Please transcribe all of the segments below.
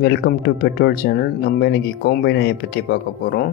Welcome to petrol channel. நம்ம இன்றைக்கி கோம்பை நாயை பற்றி பார்க்க போகிறோம்.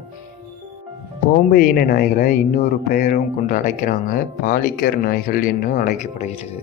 கோம்பை இன நாய்களை இன்னொரு பெயரும் கொண்டு அழைக்கிறாங்க, பாலிக்கர் நாய்கள் என்றும் அழைக்கப்படுகிறது.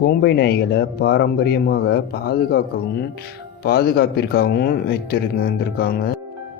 கோம்பை நாய்களை பாரம்பரியமாக பாதுகாப்பிற்காகவும் வைத்திருந்திருக்காங்க.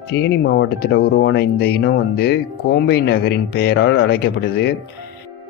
தேனி மாவட்டத்தில் உருவான இந்த இனம் கோம்பை நகரின் பெயரால் அழைக்கப்படுது.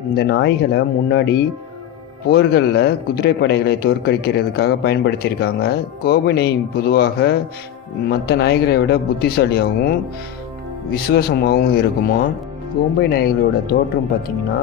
இந்த நாய்களை முன்னாடி போர்களில் குதிரைப்படைகளை தோற்கடிக்கிறதுக்காக பயன்படுத்தியிருக்காங்க. கோம்பை நாய் பொதுவாக மற்ற நாய்களை விட புத்திசாலியாகவும் விசுவாசமாகவும் இருக்குமா. கோம்பை நாய்களோட தோற்றம் பார்த்திங்கன்னா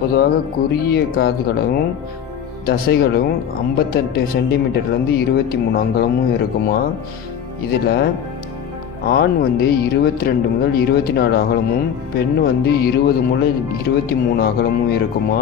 பொதுவாக குறுகிய காதுகளும் தசைகளும் 58 சென்டிமீட்டர்லேருந்து 23 அங்குலமும் இருக்குமா. இதில் ஆண் 22 முதல் 24 அகலமும், பெண் 20 முதல் 23 அகலமும் இருக்குமா.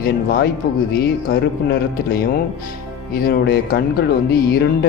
இதன் வாய்ப்பகுதி கருப்பு நிறத்திலையும், இதனுடைய கண்கள் இருண்ட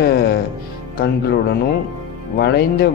கண்களுடனும் வளைந்த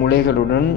முளைகளுடன்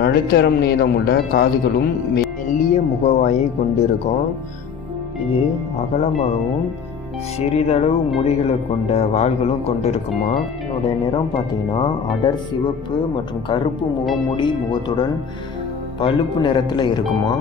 நடுத்தரம் நீளமுள்ள காதுகளும் மெல்லிய முகவாயை கொண்டிருக்கும். இது அகலமாகவும் சிறிதளவு முடிகளை கொண்ட வாள்களும் கொண்டிருக்குமா. இதனுடைய நிறம் பார்த்திங்கன்னா அடர் சிவப்பு மற்றும் கருப்பு முகத்துடன் பழுப்பு நிறத்தில் இருக்குமா.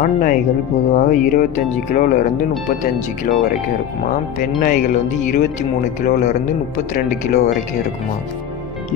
ஆண் நாய்கள் பொதுவாக 25 கிலோவிலேருந்து 35 கிலோ வரைக்கும் இருக்குமா. பெண் நாய்கள் 23 கிலோவிலேருந்து 32 கிலோ வரைக்கும் இருக்குமா.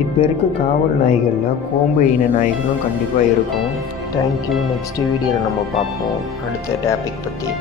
இப்போ இருக்க காவல் நாய்களில் கோம்பை இன நாய்களும் கண்டிப்பாக இருக்கும். தேங்க்யூ. நெக்ஸ்ட் வீடியோவில் நம்ம பார்ப்போம் அடுத்த டாபிக் பற்றி.